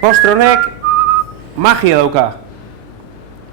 Postre honek magia dauka.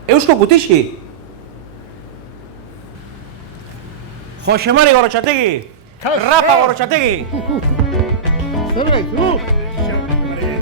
Eusko Kutixi! Josemari Gorrotxategi! Rafa Gorrotxategi! Zer gaitu?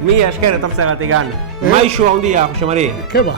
Mila esker etortzeagatik gan. Maixu handia, Josemari. Keba,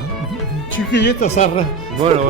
txiki eta zarra. Bueno.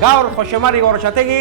Gaur Josemari Gorrotxategi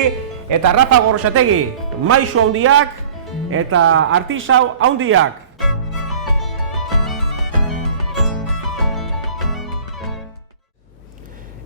eta Rafa Gorrotxategi. Maixu handiak eta artisau handiak.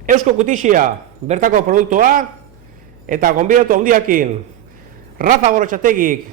Eusko Kutixia, bertako produktua eta gonbidatu handiakin. Rafa Gorrotxategik,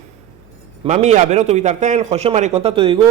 mamia berotu bitarten, Josemari kontatu digu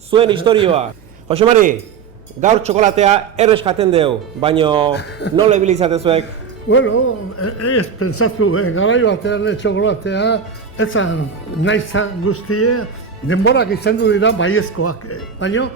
zuen historioa. Josemari, gaur txokolatea errez jaten deu, baino nola ibilitzate zuek? Bueno, ez pentsatu, garai batean txokolatea, ezan nahiza guztie, denborak izan du dira baiezkoak, baino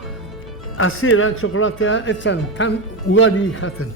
hasieran txokolatea ezan tan ugari jaten.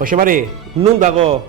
Josemari, nun dago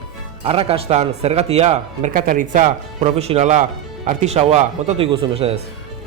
arrakastan zergatia, merkataritza, profesionala, artisaua, kontatu ikuzu mesedez?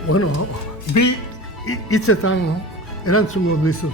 Bueno, bi hitzetan erantzungo dizu.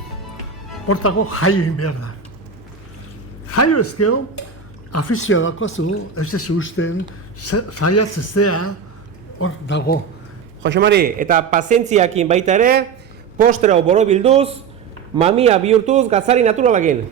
Hortako jaio egin behar da. Jaio ezkeo, afizioa dakozu, ez ez usten, zaiatzezea hor dago. Josemari, eta pazientziakin baita ere, postre hau borobilduz, mamia bihurtuz gatzari naturalagin.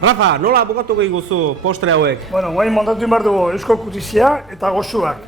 Rafa, nola bukatuko iguzu postre hauek? Bueno, guain montatu behar dugu Eusko Kutixia eta gozuak.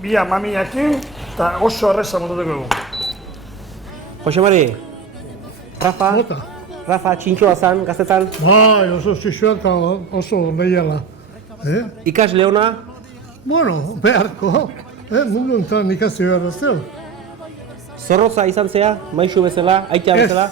Bia mamiakin eta gozo arreza montatuko dugu. Josemari, Rafa, Bota. Rafa txintxoa zan, gaztetan, Bai, oso txixua eta oso lehiala. ikas leona, Bueno, beharko, mundu enten ikasi behar dazteo. zorrotza izan zea, maixu bezala, aitea bezala,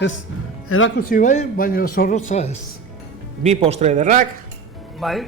Ez. Erakutsi bai, baina zorrotza ez. bi postre ederrak, Bai.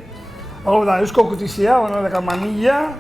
Hau da Eusko Kutixia, bueno, deka mamila,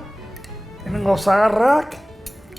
hemengo zagarrak,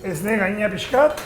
ezne gaina pixkat.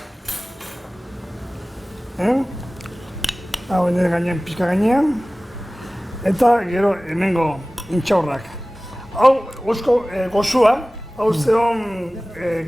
Hau ene gainean pixka gainean. Eta gero hemengo intxaurrak. Hau Eusko gozua, hau zeon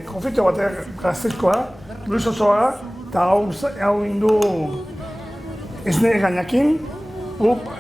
konfito batek gaztezkoa, Luis osoa, eta hau indu ezne gainakin.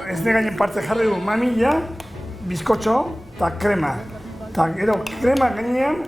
Ezne gainen parte jarri du mamila, bizkotxo eta krema. Eta gero krema gainean,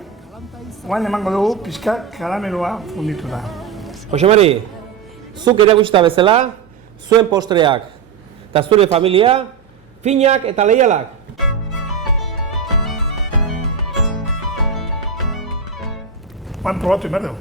guain emango dugu pixka karamelua funditu da. Josemari, zuk erakutsita bezala, zuen postreak eta zure familia, finak eta leialak. Guain probatu behar dugu.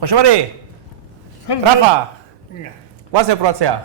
Josemari, Rafa, Venga. guazen probatzea.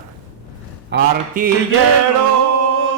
Artillero,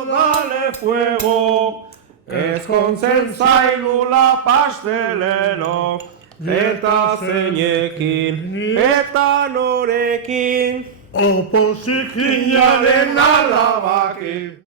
dale fuego, ezkontzen zaigula pastelero, eta zeinekin, eta norekin. Oposikinaren alabakin.